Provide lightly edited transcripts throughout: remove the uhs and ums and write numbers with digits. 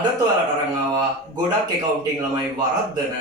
අදත් ඔයාලට අරන් ආවා ගොඩක් accounting ළමයි වරද්දන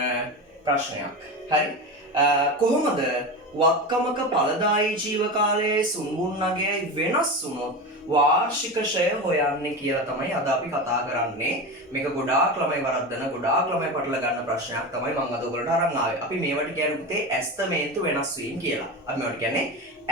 ප්‍රශ්නයක්. හරි. කොහොමද වක්කමක ඵලදායී ජීව කාලයේ සුන්බුන් නගයයි වෙනස් වුණොත් වාර්ෂික ෂය හොයන්නේ කියලා තමයි අද අපි කතා කරන්නේ. මේක ගොඩාක් ළමයි වරද්දන ගොඩාක් ළමයි පටල ගන්න ප්‍රශ්නයක් තමයි මම අද ඔයගලට අරන් ආවේ. අපි මේවට කියන්නේ පුතේ ඇස්තමේන්තු වෙනස් වීම කියලා. අපි මේවට කියන්නේ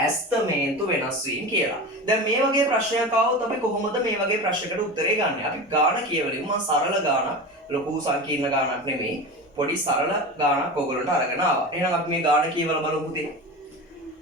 ඇස්තමේන්තු වෙනස් වීම කියලා. දැන් මේ වගේ ප්‍රශ්නයක් ආවොත් අපි කොහොමද මේ වගේ ප්‍රශ්නකට උත්තරේ ගන්න? අපි ගාන කියවලිමු. මම සරල ගානක්, ලොකු සංකීර්ණ ගානක් නෙමෙයි. පොඩි සරල ගානක් ඔයගලන්ට අරගෙන ආවා. එහෙනම් අපි මේ ගාන කියවලා බලමු පුතේ.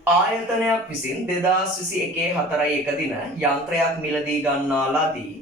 ආයතනයක් විසින් 2021 දින යන්ත්‍රයක් මිලදී ගන්නා ලදී.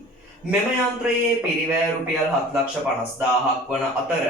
මෙම යන්ත්‍රයේ පිරිවැය රුපියල් 7,50,000ක් වන අතර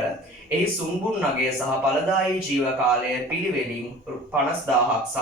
එහි සුන්බුන් නගය සහ ඵලදායී ජීව කාලය පිළිවෙලින් 50,000ක් සහ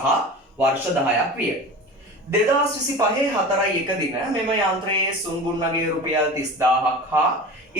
වර්ෂ 10ක් විය. 2025 දින මෙම යන්ත්‍රයේ සුන්බුන් නගය රුපියල් 30,000ක් හා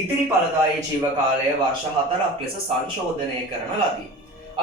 ඉතිරි ඵලදායී ජීව කාලය වර්ෂ 4ක් ලෙස සංශෝධනය කරන ලදී.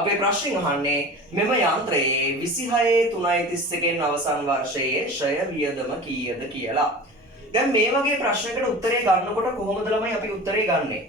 අපේ ප්‍රශ්නෙන් අහන්නේ මෙම යන්ත්‍රයේ 26/3/31 අවසන් වර්ෂයේ ෂය වියදම කීයද කියලා. දැන් මේ වගේ ප්‍රශ්නයකට උත්තරේ ගන්නකොට කොහොමද ළමයි අපි උත්තරේ ගන්නෙ?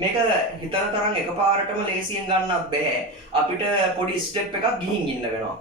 මේක හිතන තරම් එකපාරටම ලේසියෙන් ගන්නත් බෑ. අපිට පොඩි ස්ටෙප් එකක් ගිහින් ඉන්න වෙනවා.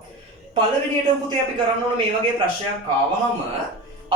පළවෙනියටම පුතේ අපි කරන්න ඕන මේ වගේ ප්‍රශ්නයක් ආවහම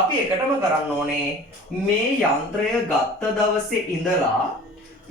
අපි එකටම කරන්න ඕනේ මේ යන්ත්‍රය ගත්ත දවසේ ඉඳලා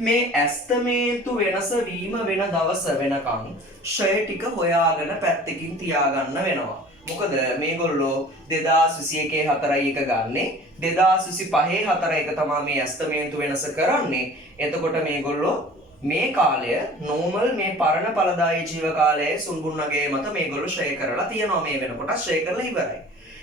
මේ ඇස්තමේන්තු වෙනස වීම වෙන දවස වෙනකන් ෂය ටික හොයාගෙන පැත්තකින් තියාගන්න වෙනවා. මොකද මේගොල්ලෝ 2021 ගන්නේ 2025 තමයි මේ ඇස්තමේන්තු වෙනස කරන්නේ. එතකොට මේගොල්ලෝ මේ කාලය නෝමල් මේ පරණ ඵලදායී ජීව කාලයේ සුන්බුන් නගයේ මත මේගොල්ලෝ ෂය කරලා තියෙනවා. මේ වෙනකොට ෂය කරලා ඉවරයි.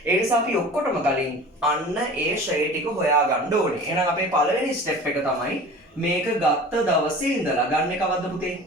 ඒ නිසා අපි ඔක්කොටම කලින් අන්න ඒ ෂය ටික හොයාගන්න ඕනේ. එහෙනම් අපේ පළවෙනි ස්ටෙප් එක තමයි මේක ගත්ත දවසේ ඉඳලා ගන්න කවද්ද පුතේ?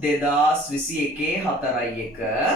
2021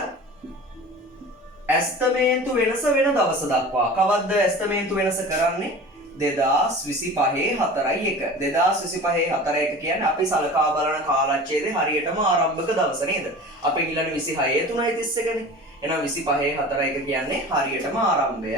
ඇස්තමේන්තු වෙනස වෙන දවස දක්වා. කවද්ද ඇස්තමේන්තු වෙනස කරන්නේ? 2025 කියන්නේ අපි සලකා බලන කාලච්ඡේදේ හරියටම ආරම්භක දවස නේද? අපේ ඊළඟ 26/3/31 නේ. එහෙනම් 25/4 කියන්නේ හරියටම ආරම්භය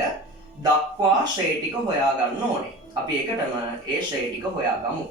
දක්වා ෂය ටික හොයාගන්න ඕනේ. අපි ඒකටම ඒ ෂය ටික හොයාගමු.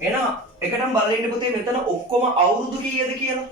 එහෙනම් එකටම බලලා ඉන්න පුතේ මෙතන ඔක්කොම අවුරුදු කීයද කියලා?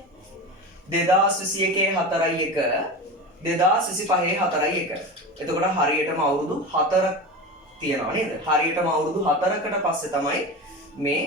2021 2025 එතකොට හරියටම අවුරුදු 4ක් තියෙනවා නේද? හරියටම අවුරුදු 4කට පස්සේ තමයි මේ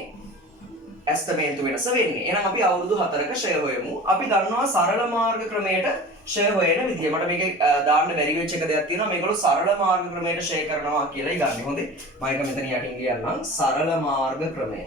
ඇස්තමේන්තු වෙනස වෙන්නේ. එහෙනම් අපි අවුරුදු 4ක ෂය හොයමු. අපි දන්නවා සරල මාර්ග ක්‍රමයට ෂය හොයන විදිය. මට මේකේ දාන්න බැරි වෙච්ච එක දෙයක් තියෙනවා. මේගොල්ලෝ සරල මාර්ග ක්‍රමයට ෂය කරනවා කියලායි ගන්න. හොඳේ. මම ඒක මෙතන යටින් ලියන්නම්. සරල මාර්ග ක්‍රමය.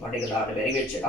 මට ඒක දාන්න බැරි වෙච්ච එකක්.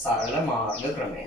සරල මාර්ග ක්‍රමය.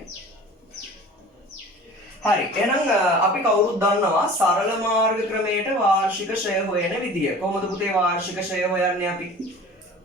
හරි. එහෙනම් අපි කවුරුත් දන්නවා සරල මාර්ග ක්‍රමයට වාර්ෂික ෂය හොයන විදිය. කොහොමද පුතේ වාර්ෂික ෂය හොයන්නේ අපි?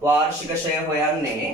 වාර්ෂික ෂය හොයන්නේ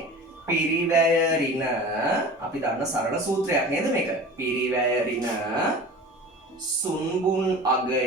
පිරිවැය ඍණ අපි දන්න සරල සූත්‍රයක් නේද මේක? පිරිවැය ඍණ සුන්බුන් අගය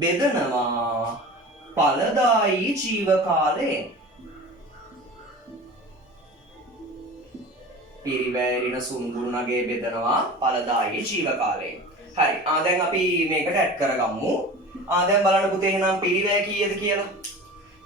බෙදනවා ඵලදායී ජීව කාලයෙන්. පිරිවැය ඍණ සුන්බුන් අගය බෙදනවා ඵලදායී ජීව කාලයෙන්. හරි. දැන් අපි මේකට ඇඩ් කරගමු. දැන් බලන්න පුතේ එහෙනම් පිරිවැය කීයද කියලා?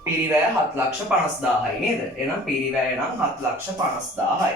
පිරිවැය 7,50,000යි නේද? එහෙනම් පිරිවැය නම් 7,50,000යි.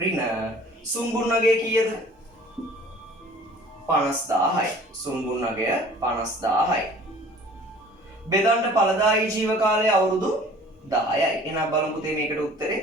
ඍණ සුන්බුන් අගය කීයද? 50,000යි. සුන්බුන් අගය 50,000යි. බෙදන්න ඵලදායී ජීව කාලය අවුරුදු 10යි. එහෙනම් බලමු පුතේ මේකට උත්තරේ.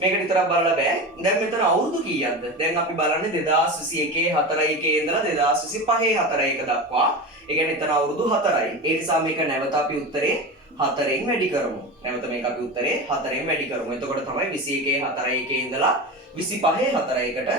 මේකට විතරක් බලලා බෑ. දැන් මෙතන අවුරුදු කීයක්ද? දැන් අපි බලන්නේ 2021 ඉඳලා 2025 දක්වා. ඒ කියන්නේ එතන අවුරුදු 4යි. ඒ නිසා මේක නැවත අපි උත්තරේ 4ෙන් වැඩි කරමු. එතකොට තමයි 21/4 ඉඳලා 25/4කට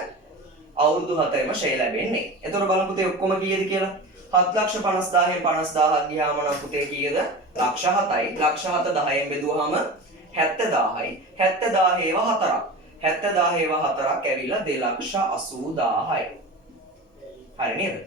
අවුරුදු 4ෙම ෂය ලැබෙන්නේ. එතකොට බලමු පුතේ ඔක්කොම කීයද කියලා? 7,50,000න් 50,000ක් ගියාම නම් පුතේ කීයද? ලක්ෂ 7යි. ලක්ෂ 7 10න් බෙදුවාම 70,000යි. 70,000 4ක්. 70,000 4ක් ඇවිල්ලා 2,80,000යි. හරි නේද?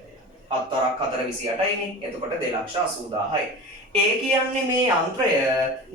7ක් 4 28යි නේ. එතකොට 2,80,000යි. ඒ කියන්නේ මේ යන්ත්‍රය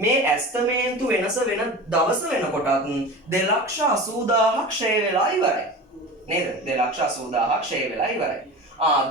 මේ ඇස්තමේන්තු වෙනස වෙන දවස වෙනකොටත් 2,80,000ක් ෂය වෙලා ඉවරයි. නේද? 2,80,000ක් ෂය වෙලා ඉවරයි.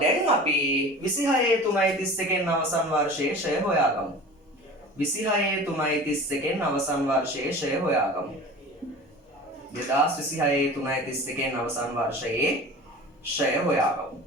දැන් අපි 26/3/31 අවසන් වර්ෂයේ ෂය හොයාගමු. 26/3/31 අවසන් වර්ෂයේ ෂය හොයාගමු. 2026/3/31 අවසන් වර්ෂයේ ෂය හොයාගමු.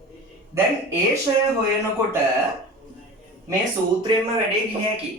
දැන් ඒ ෂය හොයනකොට මේ සූත්‍රයෙන්ම වැඩේ ගිය හැකි.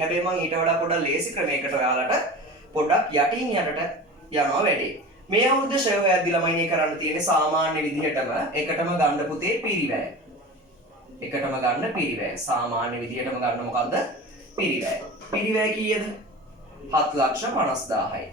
හැබැයි මම ඊට වඩා පොඩ්ඩක් ලේසි ක්‍රමයකට ඔයාලට පොඩ්ඩක් යටින් යටට යනවා වැඩේ. මේ අවුරුද්ද ෂය හොයද්දි ළමයිනේ කරන්න තියෙන්නේ සාමාන්‍ය විදිහටම එකටම ගන්න පුතේ පිරිවැය. සාමාන්‍ය විදිහටම ගන්න මොකද්ද? පිරිවැය. පිරිවැය කීයද? 7,50,000යි.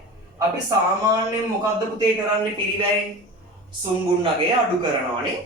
අපි සාමාන්‍යයෙන් මොකද්ද පුතේ කරන්නේ පිරිවැයෙන්? සුන්බුන්නගේ අඩු කරනවානේ.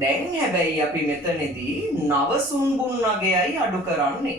දැන් හැබැයි අපි මෙතනදී නව සුන්බුන්නගයයි අඩු කරන්නේ.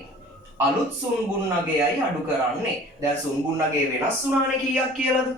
අලුත් සුන්බුන්නගයයි අඩු කරන්නේ. දැන් සුන්බුන්නගේ වෙනස් වුණානේ කීයක් කියලාද?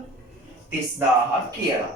30,000ක් කියලා.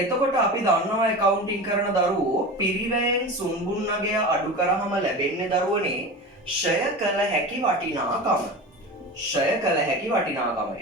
එතකොට අපි දන්නවා ඇකවුන්ටිංగ్ කරන දරුවෝ පිරිවැයෙන් සුන්බුන්නගය අඩු කරාම ලැබෙන්නේ දරුවනේ ෂය කළ හැකි වටිනාකම.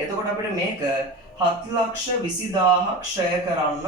එතකොට අපිට මේක 7,20,000ක් ෂය කරන්න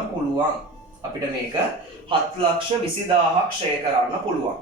පුළුවන්.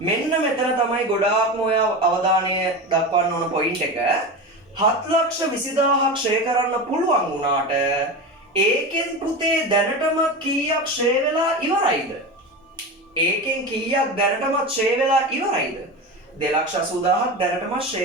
මෙන්න මෙතන තමයි ගොඩාක්ම ඔය අවධානය දක්වන්න ඕන පොයින්ට් එක. 7,20,000ක් ෂය කරන්න පුළුවන් වුණාට ඒකෙන් පුතේ දැනටම කීයක් ෂය වෙලා ඉවරයිද? 2,80,000ක් දැනටම ෂය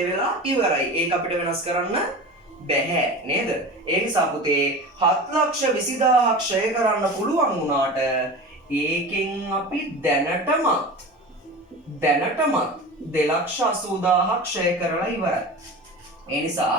වෙලා ඉවරයි. ඒක අපිට වෙනස් කරන්න බැහැ නේද? ඒ නිසා පුතේ 7,20,000ක් ෂය කරන්න පුළුවන් වුණාට ඒකෙන් අපි දැනටම 2,80,000ක් ෂය කරලා ඉවරයි. ඒ නිසා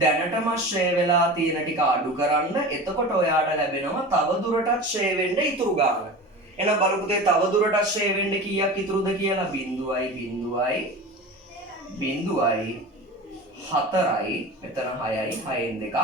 දැනටම ෂය වෙලා තියෙන ටික අඩු කරන්න. එතකොට ඔයාට ලැබෙනවා තව දුරටත් ෂය වෙන්න ඉතුරු ගාන. එහෙනම් බලමු පුතේ තව දුරටත් ෂය වෙන්න කීයක් ඉතුරුද කියලා. 0.0.4යි මෙතන 6යි 6න් 2ක්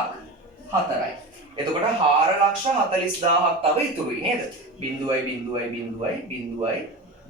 4යි. එතකොට 4,40,000ක් තව ඉතුරුයි නේද? 0.0.0.0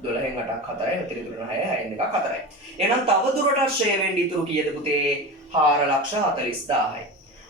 12න් 8ක් 4යි මෙතන ඉතුරු 6යි 6න් 2ක් 4යි. එහෙනම් තව දුරටත් ෂය වෙන්න ඉතුරු කීයද පුතේ? 4,40,000යි.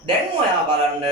දැන් ඔයා බලන්න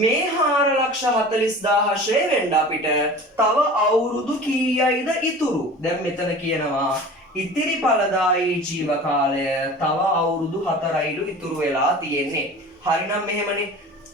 මේ 4,40,000 ෂය වෙන්න අපිට තව අවුරුදු කීයයිද ඉතුරු? දැන් මෙතන කියනවා ඉතිරි ඵලදායී ජීව කාලය තව අවුරුදු 4යිලු ඉතුරු වෙලා තියෙන්නේ. හරිනම් මෙහෙමනේ.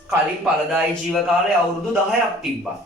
කලින් ඵලදායී ජීව කාලය අවුරුදු 10ක් තිබ්බා.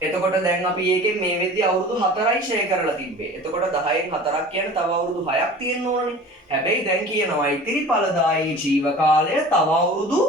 එතකොට දැන් අපි ඒකෙන් මේ වෙද්දි අවුරුදු 4යි ෂය කරලා තිබ්බේ. එතකොට 10න් 4ක් කියන්නේ තව අවුරුදු 6ක් තියෙන්න ඕනනේ. හැබැයි දැන් කියනවා ඉතිරි ඵලදායී ජීව කාලය තව අවුරුදු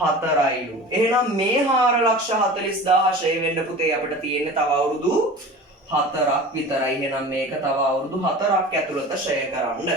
4යිලු. එහෙනම් මේ 4,40,000 ෂය වෙන්න පුතේ අපිට තියෙන්නේ තව අවුරුදු 4ක් විතරයි. එහෙනම් මේක තව අවුරුදු 4ක් ඇතුළත ෂය කරන්න.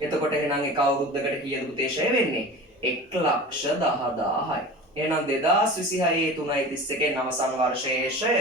එතකොට එහෙනම් එක අවුරුද්දකට කීයද පුතේ ෂය වෙන්නේ? 1,10,000යි. එහෙනම් 2026/3/31 අවසන් වර්ෂයේ ෂය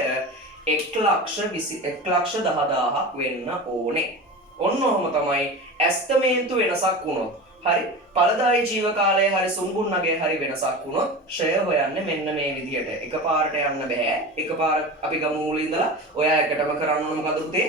1,10,000ක් වෙන්න ඕනේ. ඔන්න ඔහොම තමයි ඇස්තමේන්තු වෙනසක් වුණොත්. හරි ඵලදායී ජීව කාලය හරි සුන්බුන්නගේ හරි වෙනසක් වුණොත් ෂය හොයන්නේ මෙන්න මේ විදිහට. එකපාරට යන්න බෑ. එකපාර අපි ගමු මුලින් ඉඳලා ඔයා එකටම කරන්න ඕන මොකද පුතේ?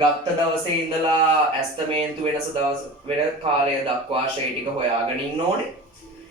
ගත්ත දවසේ ඉඳලා ඇස්තමේන්තු වෙනස දවස් වෙන කාලය දක්වා ෂය ටික හොයාගෙන ඉන්න ඕනේ.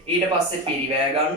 ඊට පස්සේ පිරිවැය ගන්න.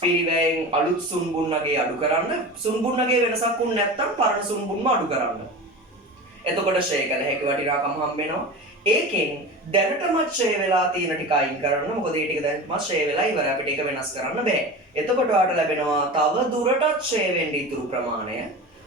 පිරිවැයෙන් අලුත් සුන්බුන්නගේ අඩු කරන්න. සුන්බුන්නගේ වෙනසක් වුණ නැත්නම් පරණ සුන්බුන්ම අඩු කරන්න. එතකොට ෂය කළ හැකි වටිනාකම හම්බ වෙනවා. ඒකෙන් දැනටමත් ෂය වෙලා තියෙන ටික අයින් කරන්න. මොකද ඒ ටික දැනටමත් ෂය වෙලා ඉවරයි. අපිට ඒක වෙනස් කරන්න බෑ. එතකොට ඔයාලට ලැබෙනවා තව දුරටත් ෂය වෙන්න ඉතුරු ප්‍රමාණය.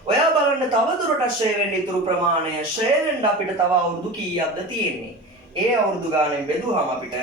ඔයා බලන්න තව දුරටත් ෂය වෙන්න ඉතුරු ප්‍රමාණය ෂය වෙන්න අපිට තව අවුරුදු කීයක්ද තියෙන්නේ? ඒ අවුරුදු ගානෙන් බෙදුවාම අපිට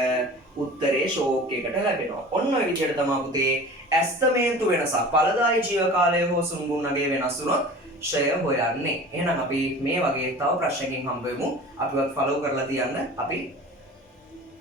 උත්තරේ ෂෝක් එකට ලැබෙනවා. ඔන්න ඔය විදිහට තමයි පුතේ ඇස්තමේන්තු වෙනසක් ඵලදායී ජීව කාලය හෝ සුන්බුන්නගේ වෙනස් වුණොත් ෂය හොයන්නේ. එහෙනම් අපි මේ වගේ තව ප්‍රශ්නකින් හම්බ වෙමු. අපිවත් ෆලෝ කරලා තියන්න. අපි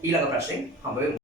ඊළඟ ප්‍රශ්නෙන් හම්බ වෙමු.